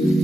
Hello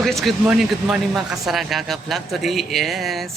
guys, good morning mga kasaragaga vlog. Today is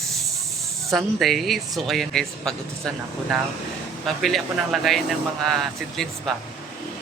Sunday. So ayan guys, pag-utusan ako na magbili ako ng lagayan ng mga seedlings ba.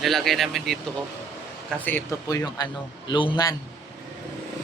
Nilagay namin dito oh. Kasi ito po yung lungan.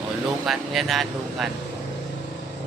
Oh, lungan yan na, lungan.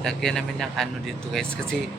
Lagyan namin ng dito guys kasi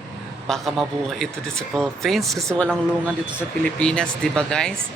baka mabuhay ito dito sa Philippines kasi walang lungan dito sa Pilipinas, 'di ba guys?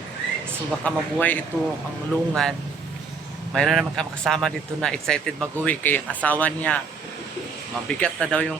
So baka mabuhay ito ang lungan. Mayroon naman kami kasama dito na excited mag-uwi kaya ang asawa niya mabigat na daw yung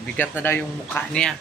mabigat na daw yung mukha niya.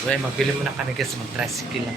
So ay magbili muna kami guys, mag-tricycle lang.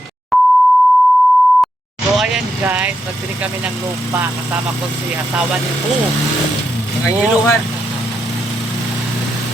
So ayan guys, nagbili kami ng lupa kasama ko si asawa ni Mga iluhan.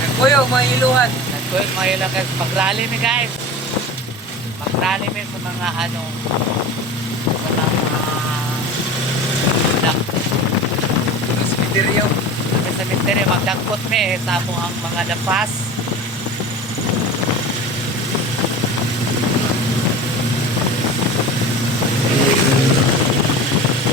Nagkuyog mga iluhan. Nagkuyog mga iluhan guys. Mag-rally mi guys. Mag-rally mi sa mga Cemetery. Sa cemetery, magdagpot mi sa ang mga lapas.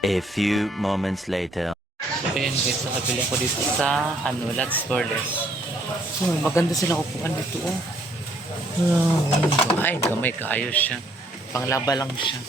A few moments later. So ayun guys, nakabili ko dito sa Lots Furnace. Oh, maganda sila kupuan dito oh. Ay, gamay kaayos siya. Panglaba lang siya.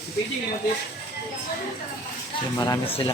So marami sila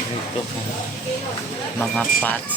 dito mga pots.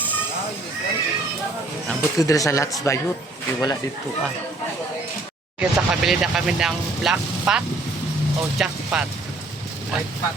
Ambot ko dito sa Lots Bayot. Wala dito ah. Kaya nakabili na kami ng black pot o jackpot. White pot.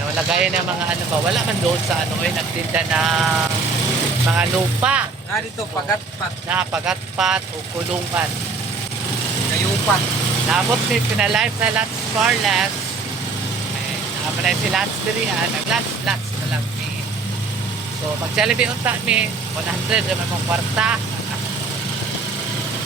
Nalagayan ng mga wala man doon sa nagtinda ng mga lupa. Dito, pagat-pat. Na pagat-pat o kulungan. Kayupan. Nabot ni pinalive sa Lots Furnace. Naman na si Lots Dirian. Nag-Lots na lang ni. So, mag-Jollibee unta mi. 100 naman mong kwarta.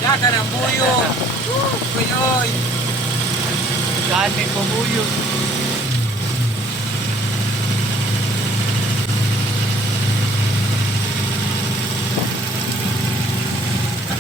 Diyan ka ng buyo. Kuyoy. Saan may kumuyog.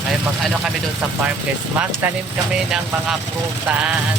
Ay kami doon sa farm guys. Magtanim kami ng mga prutas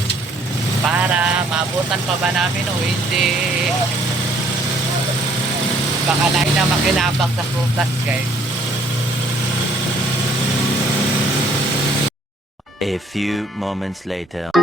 para maabutan pa ba namin o hindi. Baka lain na makinabang sa prutas guys. A few moments later.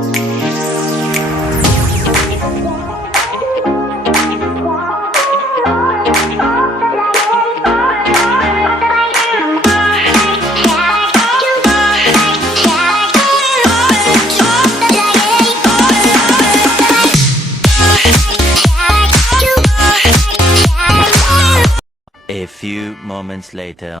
A few moments later.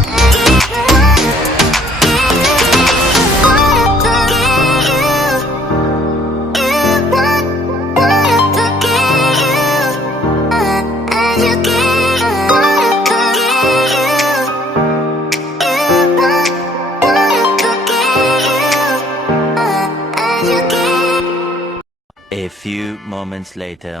moments later.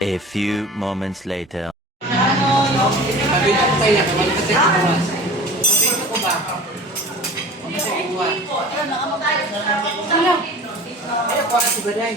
A few moments later. Sabi ko kaya, wala kasi ko ba? Sabi ko ba? Sabi ko ba? Ay, ako kasi ba day?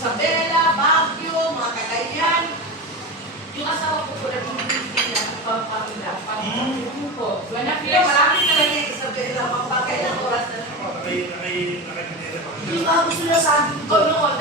Isabela, Baguio, mga Cagayan. Yung asawa ko po na pinipili ng pampamila. Wala kaya marami talaga yung Isabela, pampagay ng oras na lang. Hindi ba gusto na sabi ko noon?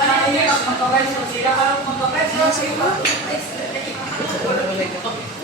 Ano yung magkabeso? Sila ka lang magkabeso? Sila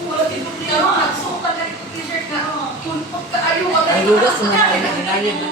wala din mo niya. Nagsuot ka na yung t-shirt na kung pagkaayo ka na. Ang lugas na nangyayari na.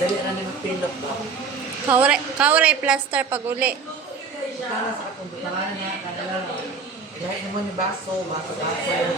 Dali na naman pinlock ba? Kauray plaster pag uli. Sana sa akong butangan na kanala. Ilahin naman yung baso. Dahil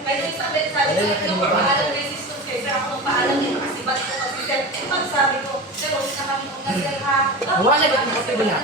Kaya sabi ko, paalam resistance kayo. Pero ako paalam niya kasi ba't ko kasi sir. Pag sabi ko, pero na kami kung nasir ha. Wala ka kung kasi wala.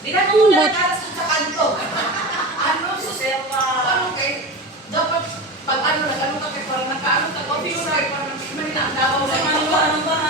Di na kung nagatas sa kanto. Ano so sir, ano kay dapat pag ano nag-ano ka kay parang nagkaano ka o di sa parang may naandaw sa ano ba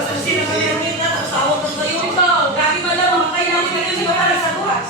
sa sino ka yung na usawa ko kayo ikaw lagi ba lang mga kayo namin kayo siya para sa bukas.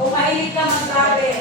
Kung mahilig ka mag-travel,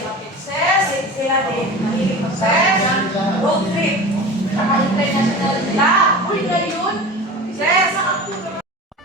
sila din, mahilig mag-travel. Road trip. Saka international nila. Uy, ngayon. Ses,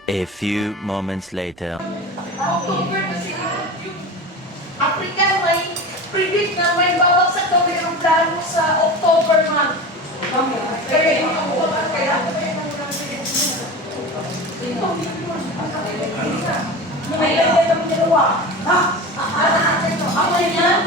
A few moments later. October kasi yung African may predict na may babagsak daw yung plano sa October month. Kaya yung October, kaya ako may nangulang may lagay kami dalawa. Ha? ako yan,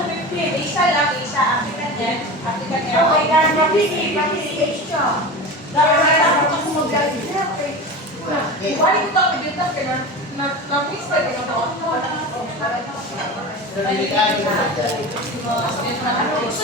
isa lang, isa, African yan, African yan. Okay, yan. Mapili siya. Dahil takot ako mag-galit. Why ko tapos dito kaya na-miss ka rin ako. Gusto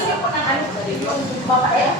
niyo po ng ano? Yung babae?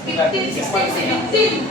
Fifteen, 16, 17.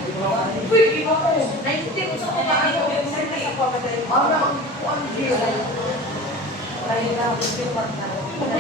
Uy, iba ko. 19, gusto ko ba ano? Uy,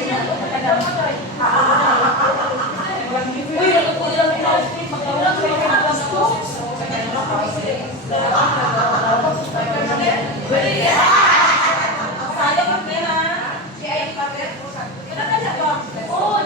ano po yung sayang ang pera. Si Ay Paper. Oh,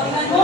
dito.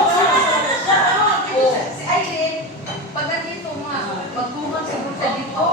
Si Aileen, pag nandito mga magbuhat siguro siya dito.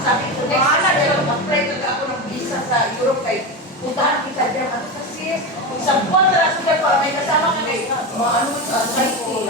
Sabi ko, wala dahil mag-pray ako ng visa sa Europe kay puntahan kita dyan. Ano kasi, isang buwan na lang sila para may kasama ka kay maano sa ko.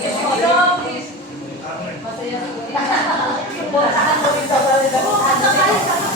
Yes, please. Masaya yung puntahan mo rin sa balik. Oo, kasakayo ka na.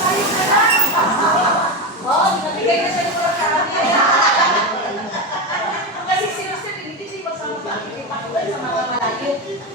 Oo, nabigay na siya ng mga karami. Kasi seriously, hindi siya magsama sa akin. Ipakulay sa mga malayo.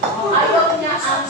Ayaw niya ang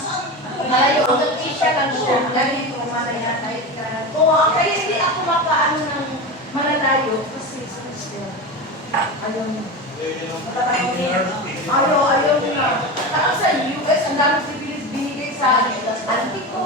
malayo. Hanggang Asia lang siya. Ganito, mananay. Oo, kaya hindi ako mapaano ng mananayo. Kasi seriously, ayaw niya. Ayaw niya. Saka sa US, ang dami Pilipinas binigay sa auntie ko.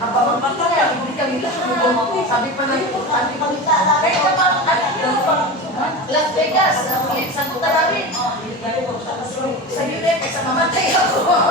Ang pamangkin niya, hindi kami lasumulong. Sabi pa na yung auntie ko. Kaya ka pa, Las Vegas, sa kuta namin. Sa unit, sa mamatay ako. Ano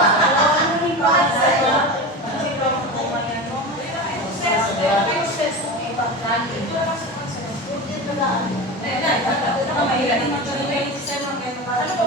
po,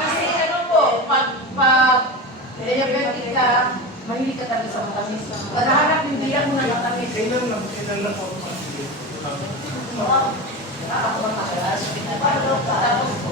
kasi ano po, diabetic ka, mahilig ka talaga sa matamis. Pagkahanap yung biyak mo na matamis. Kailan lang po ako Ako matakas. Ang ano po,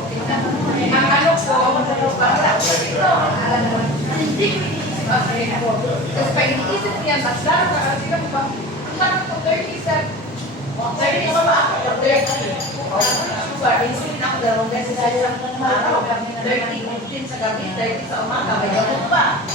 hindi ko kasi pag iniisip niya, mas lalo ka kasi lang ba? Ang lalo ko 30 sa 30 pa ba? 30. Sugar, insulin ako dalawang beses sa isang araw. 30, 15 sa gabi, 30 sa umaga. May gamot pa.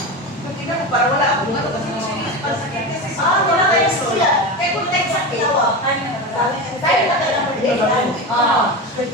Kung tingnan mo, para wala akong ano kasi inisip pa sakit kasi sa wala kayo sila. Kaya kung tayo sakit, tayo na tayo ng day.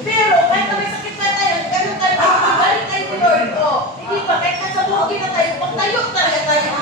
Pero kahit na may sakit na tayo, ganun tayo, balik tayo ni Lord. Hindi pa, kahit nasa bugi na tayo, pagtayo talaga tayo.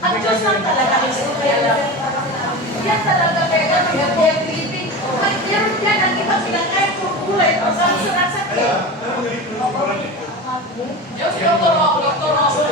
Ang Diyos lang talaga. Yan talaga kaya kami, kaya Pilipin. May meron yan, ang iba pinakain kung kulay, pasang sa sakit. Diyos, doktor ako, doktor ako.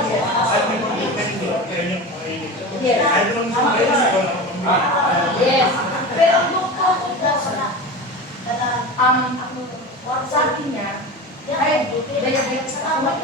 Yes. Yes. Pero ang doktor ko daw sabi niya, ay, diabetes ka naman,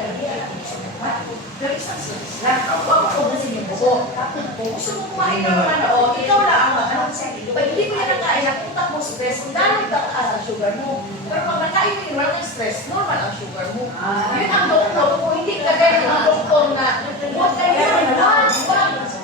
pero isang sinis lang. Huwag ko ubusin yung buko. Kung gusto mo kumain ng ano, ikaw lang ang ano. Pag hindi ko yan nakain, napunta mo stress, dahil tataas ang sugar mo. Pero pag nakain mo yung walang stress, normal ang sugar mo. Yun ang doktor. Kung hindi ka ganyan ang doktor na, huwag kayo,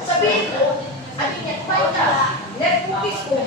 sabihin ko, sabi niya, kumain ka. Net cookies ko,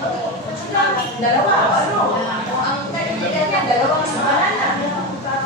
dalawa, ano, ang kaibigan niya, dalawang banana.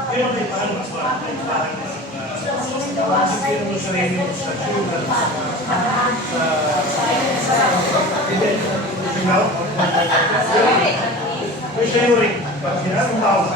Pero may paano mas parang mo sarili mo sa sugar may sa'yo rin pag sinasang tao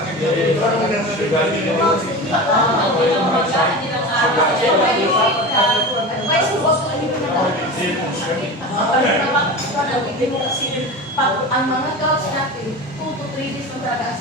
parang ang mga girls natin, 2 to 3 days ng talaga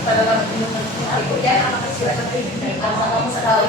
talagang yan ang makasira ng kaibigan ang mga mo sa tao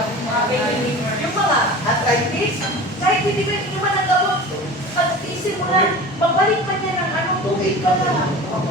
yung mga arthritis kahit hindi ka inuman ng gamot pag-isip mo lang pagbalik pa niya ng ano tubig ka lang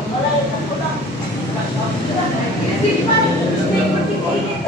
malayo na po lang hindi pa hindi pa titinit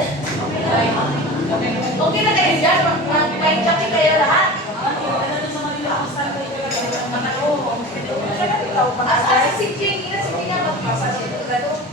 kayo lahat. Si Jing, si Jing na magpapasya dito ka doon.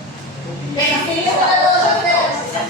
Kaya pili ko na doon sa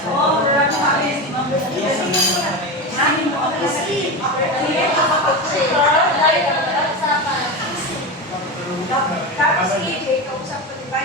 tapos KJ, kausap ko diba?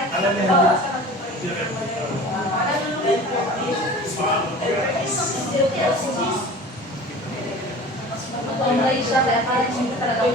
Online siya, kaya parang hindi ka talaga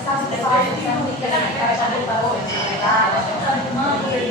sabi ko sa akin, hindi ka lang nagkakasabi pa ko. Sabi ko,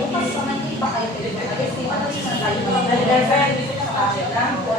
bukas sa hindi pa kayo pwede. Kasi di ba natin sa tayo, level,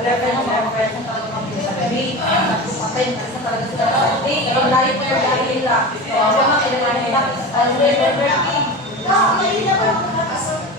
level ng level ng talagang sa gabi. Patay na sa talaga sa gabi. Ang layo pa yung gabi nila. Kaya mga kailangan nila. Ang level 13. Kanina pa yung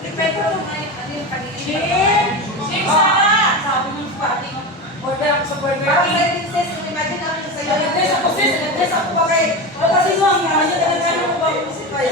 depende ko ngayon, ano yung kanina. Jim, sana! Sabi mo sa pati mo. Order ako sa Burger King. Parang sentences, imagine namin sa'yo. Nag-dress ako, sis. Nag-dress ako pa kay. Kasi mo, ang nga, yun, nagkano ko ba ako si Kaya?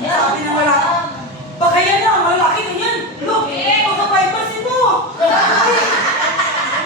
Sabi na wala. Baka yan na, malaki na yan. Look, pagka-bypass ito.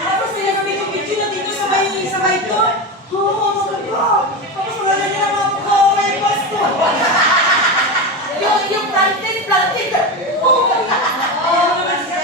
Tapos nilagay-video na dito sa may ito. Oo, tapos wala niya na mga pagka-bypass to. Yung planted. Oo, naman siya.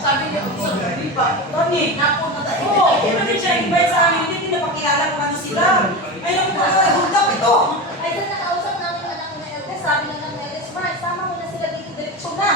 Sabi niya, sabi pa. Tony, napunta tayo. Oo, hindi siya invite sa amin. Hindi napakilala kung ano sila. Ay, hold up ito. Ay, doon nakausap namin yung anak ko na LTS. Sabi na ng LTS, Mark, sama mo na sila dito. Direksyon na.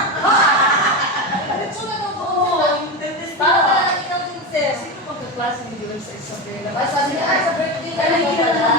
Direksyon na nung buong. Para wala lang ikaw din, sis. Sino magkaklase ni Dylan sa isang pera? Ay, sabi niya, ay, sa birthday na lang ito na.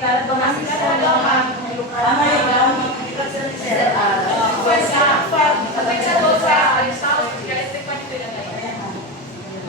Makakilala ba namin sa mga tama yun.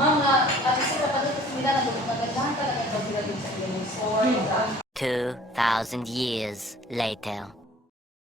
Mga, sila pa dito sila nagagandaan talaga daw sila dun sa Ilocos. 2,000 years later.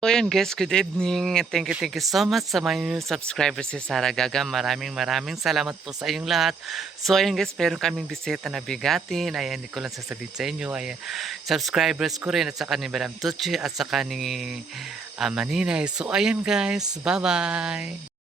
So yun guys, good evening. Thank you so much sa mga new subscribers si Sarah Gaga. Maraming salamat po sa inyong lahat. So ayun guys, meron kaming bisita na bigatin. Ayan, hindi ko lang sasabihin sa inyo. Ayan, subscribers ko rin at saka ni Madam Tucci at saka ni Maninay. So ayan guys, bye-bye!